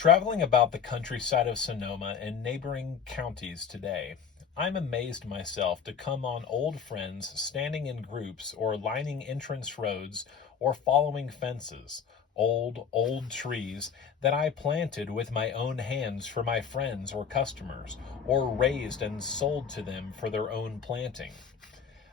Traveling about the countryside of Sonoma and neighboring counties today, I'm amazed myself to come on old friends standing in groups or lining entrance roads or following fences, old trees that I planted with my own hands for my friends or customers, or raised and sold to them for their own planting.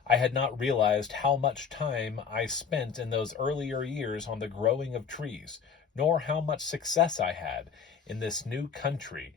I had not realized how much time I spent in those earlier years on the growing of trees, nor how much success I had in this new country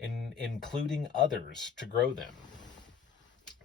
in including others to grow them.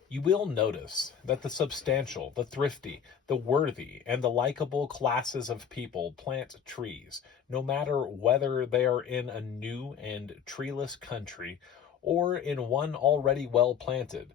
You will notice that the substantial, the thrifty, the worthy, and the likable classes of people plant trees, no matter whether they are in a new and treeless country or in one already well planted,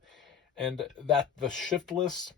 and that the shiftless,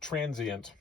transient,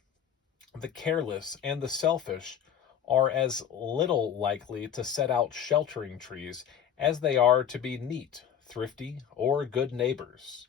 the careless, and the selfish are as little likely to set out sheltering trees as they are to be neat, thrifty, or good neighbors.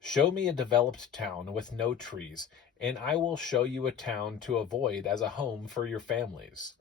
Show me a developed town with no trees, and I will show you a town to avoid as a home for your families.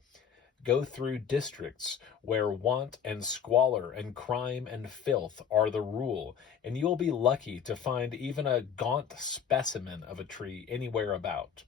Go through districts where want and squalor and crime and filth are the rule, and you'll be lucky to find even a gaunt specimen of a tree anywhere about.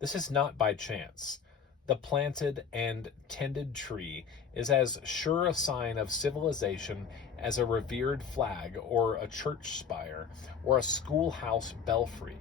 This is not by chance. The planted and tended tree is as sure a sign of civilization as a revered flag or a church spire or a schoolhouse belfry.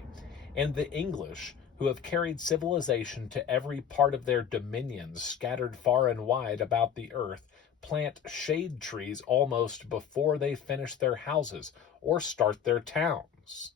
And the English, who have carried civilization to every part of their dominions scattered far and wide about the earth, plant shade trees almost before they finish their houses or start their towns.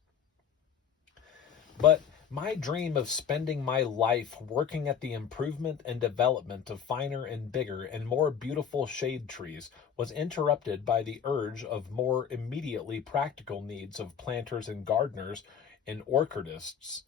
But my dream of spending my life working at the improvement and development of finer and bigger and more beautiful shade trees was interrupted by the urge of more immediately practical needs of planters and gardeners and orchardists,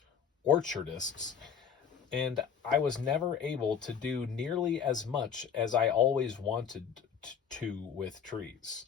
and I was never able to do nearly as much as I always wanted to with trees.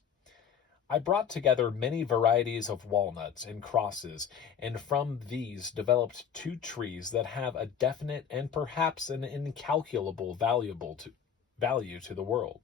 I brought together many varieties of walnuts and crosses, and from these developed two trees that have a definite and perhaps an incalculable value to the world.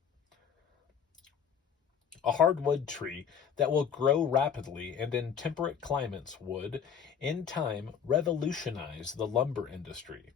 A hardwood tree that will grow rapidly and in temperate climates would, in time, revolutionize the lumber industry.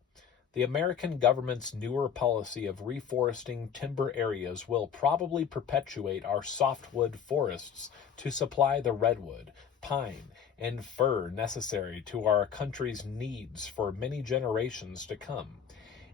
The American government's newer policy of reforesting timber areas will probably perpetuate our softwood forests to supply the redwood, pine, and fir necessary to our country's needs for many generations to come.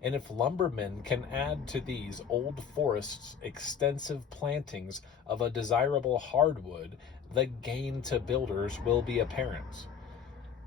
And if lumbermen can add to these old forests extensive plantings of a desirable hardwood, the gain to builders will be apparent.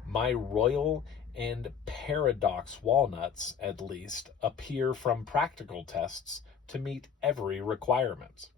My royal and paradox walnuts, at least, appear from practical tests to meet every requirement.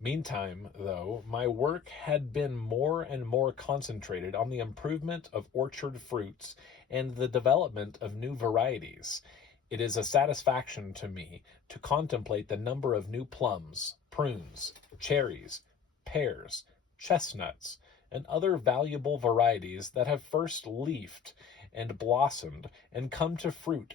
Meantime, though, my work had been more and more concentrated on the improvement of orchard fruits and the development of new varieties. It is a satisfaction to me to contemplate the number of new plums, prunes, cherries, pears, chestnuts, and other valuable varieties that have first leafed and blossomed and come to fruit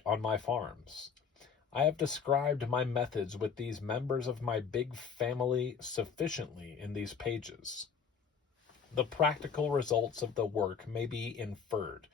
on my farms. I have described my methods with these members of my big family sufficiently in these pages. The practical results of the work may be inferred.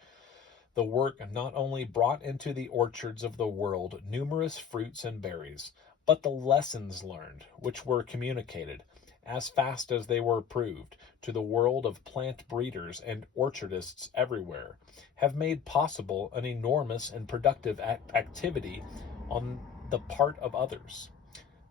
The work not only brought into the orchards of the world numerous fruits and berries, but the lessons learned, which were communicated, as fast as they were proved, to the world of plant breeders and orchardists everywhere, have made possible an enormous and productive activity on the part of others.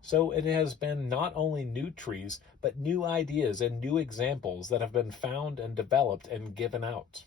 So it has been not only new trees, but new ideas and new examples that have been found and developed and given out.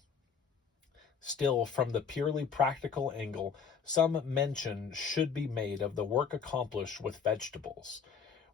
Still, from the purely practical angle, some mention should be made of the work accomplished with vegetables.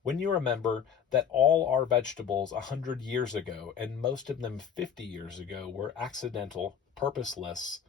When you remember that all our vegetables 100 years ago, and most of them 50 years ago, were accidental, purposeless,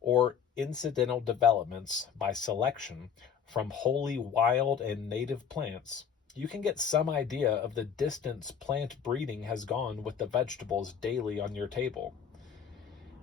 or incidental developments by selection from wholly wild and native plants, you can get some idea of the distance plant breeding has gone with the vegetables daily on your table.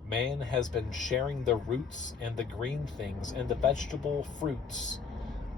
Man has been sharing the roots and the green things and the vegetable fruits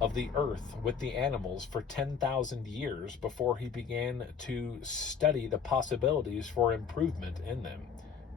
of the earth with the animals for 10,000 years before he began to study the possibilities for improvement in them.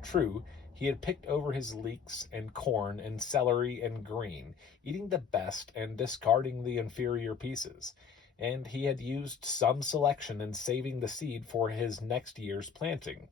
True, he had picked over his leeks and corn and celery and green, eating the best and discarding the inferior pieces, and he had used some selection in saving the seed for his next year's planting.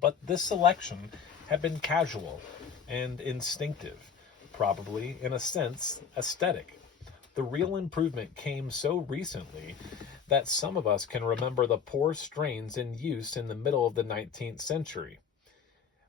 But this selection had been casual and instinctive, probably, in a sense, aesthetic. The real improvement came so recently that some of us can remember the poor strains in use in the middle of the 19th century.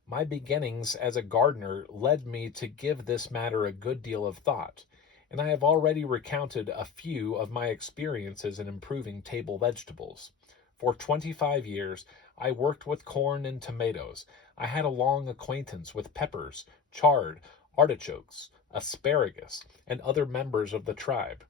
My beginnings as a gardener led me to give this matter a good deal of thought, and I have already recounted a few of my experiences in improving table vegetables. For 25 years, I worked with corn and tomatoes. I had a long acquaintance with peppers, chard, artichokes, asparagus, and other members of the tribe,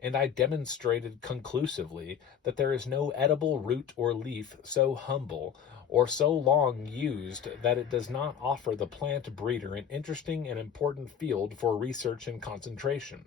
and I demonstrated conclusively that there is no edible root or leaf so humble or so long used that it does not offer the plant breeder an interesting and important field for research and concentration.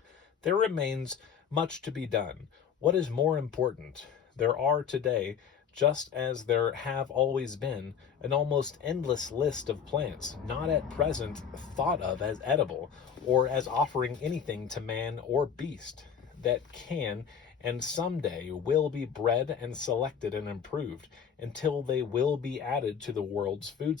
There remains much to be done. What is more important? There are today, just as there have always been, an almost endless list of plants not at present thought of as edible or as offering anything to man or beast, that can and someday will be bred and selected and improved until they will be added to the world's food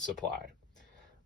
supply.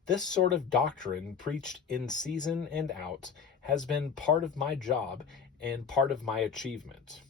This sort of doctrine, preached in season and out, has been part of my job and part of my achievement.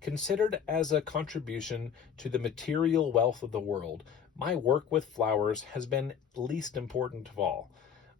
Considered as a contribution to the material wealth of the world, my work with flowers has been least important of all.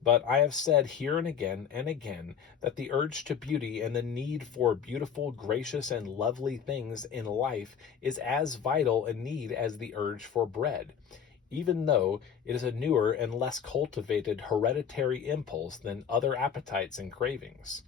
But I have said here and again that the urge to beauty and the need for beautiful, gracious, and lovely things in life is as vital a need as the urge for bread, even though it is a newer and less cultivated hereditary impulse than other appetites and cravings.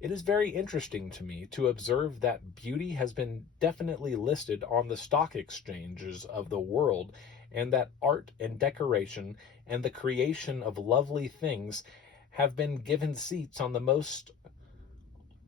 It is very interesting to me to observe that beauty has been definitely listed on the stock exchanges of the world, and that art and decoration and the creation of lovely things have been given seats on the most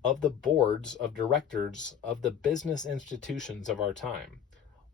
of the boards of directors of the business institutions of our time.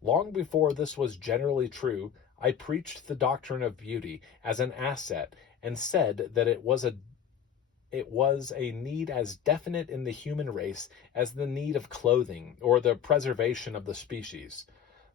Long before this was generally true, I preached the doctrine of beauty as an asset and said that it was a need as definite in the human race as the need of clothing or the preservation of the species,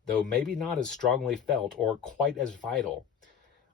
though maybe not as strongly felt or quite as vital.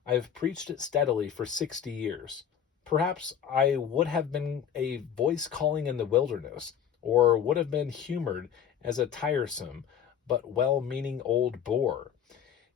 I have preached it steadily for 60 years. Perhaps I would have been a voice calling in the wilderness, or would have been humored as a tiresome but well-meaning old bore,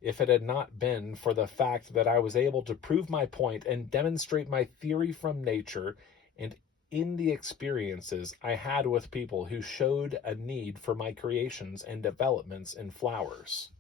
if it had not been for the fact that I was able to prove my point and demonstrate my theory from nature and in the experiences I had with people who showed a need for my creations and developments in flowers.